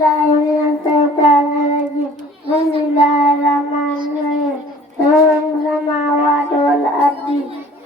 بالله من الشيطان الرجيم. بسم الله الرحمن الرحيم. له السماوات والأرض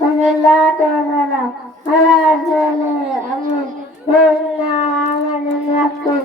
والصلاة والسلام على رسوله الأمين سيدنا محمد المكي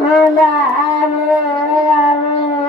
وعلى آله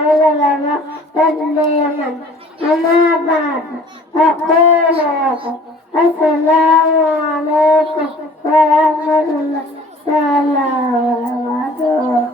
وصحبه تسليما. أما بعد أقول لكم السلام عليكم ورحمة الله تعالى وبركاته.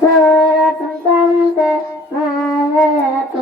سورة الشمس مكية.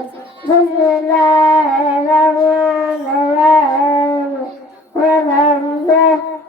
بسم الله الرحمن الرحيم. والشمس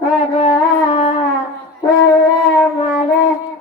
وضحاها والقمر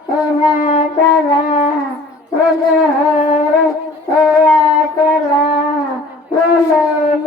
إذا تلاها والنهار إذا تلاها والليل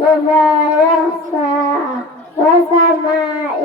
إذا يغشاها والسماء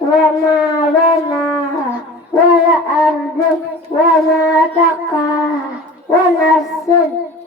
وما بناها والأرض وما طحاها ونفس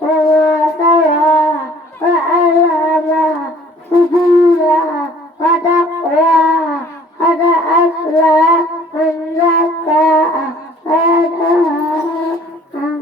وما سواها وألهمها فجورها وتقواها قد أفلح من زكاها وذكرها من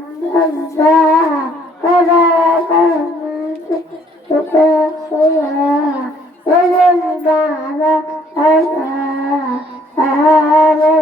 دساها وذاك الموت تكفيها إذ بعد أساها فهذا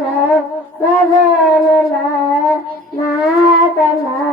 فذل الله ما تلا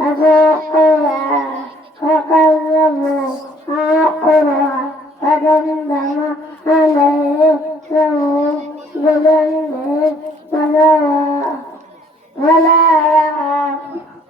أذوقها وكذبوا عقرها فدمدم عليه له بذنبه ولا يخاف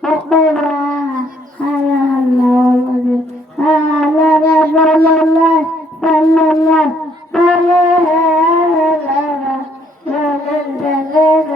عقباها. على الله على رسول الله صلى الله عليه وسلم ومن تزيد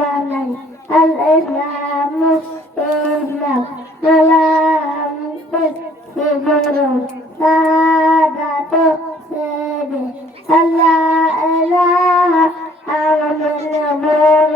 الله الإسلام إسلام ولا أمسك سجر سعادة سيدي لا إله أولا نبول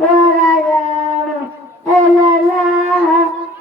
ورجال إلا الله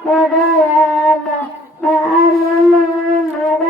وريانا فأن محمد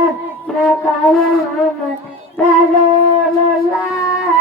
نقل محمد رسول الله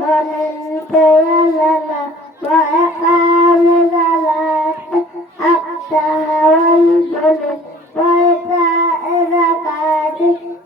وننتهي لنا وإقام الصلاة حتى والجلد وإيتاء الزكاة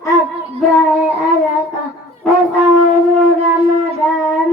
أفضل صدقة وصوم رمضان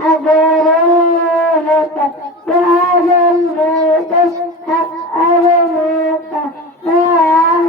أجر لك وهذا البيت أسأل منك رواه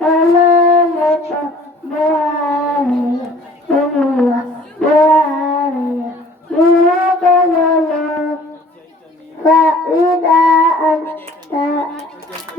سلامة بوارية فإذا أنت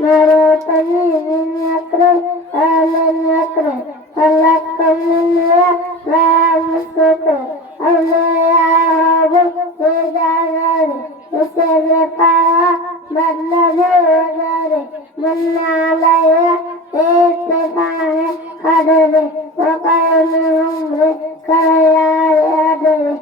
مرتني من يكره أهل يكره فلك منها لا مستطر أولي يعرض إذا ناري يسرقها من نذير من عليها اتفاق قدري وقوم عمري كريال أدري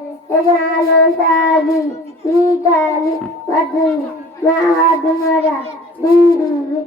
اجعلوا شعبي في تالي ودري ما أدمر ديني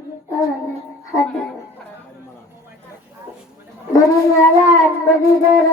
خدر برمالات بديدر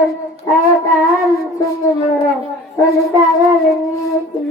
توقعهم سنمرو ولساغا لنيتي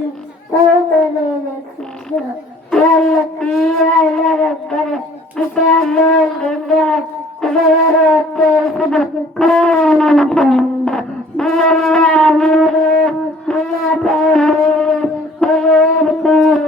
توقعينك سنجر والتي على ربنا بسامة الجنجات كبيرة تيسد كوانا شهد بيالله ميرو ميا تاهير ويركور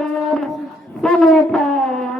سنة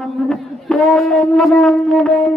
عمر يالله مدمدن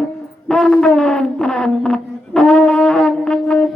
بندن تاهير ويركور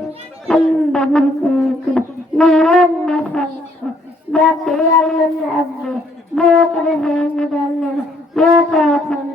كندم كيكر نيوان نسنسو باقي يالله نعبه بوكر زيندن يوتاكن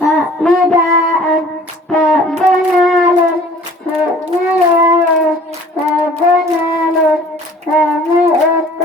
فنداء فبنال فبنال فبنال فمئت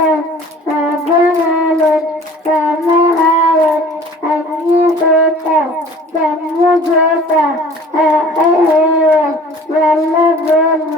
فبنال فمهال أنيقت كمجت أخير واللبن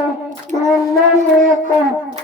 واللبق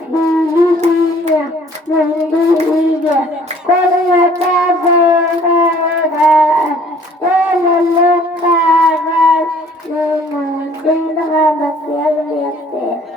بيدينا من بيدينا كل تبقى Ding dengan bagi yang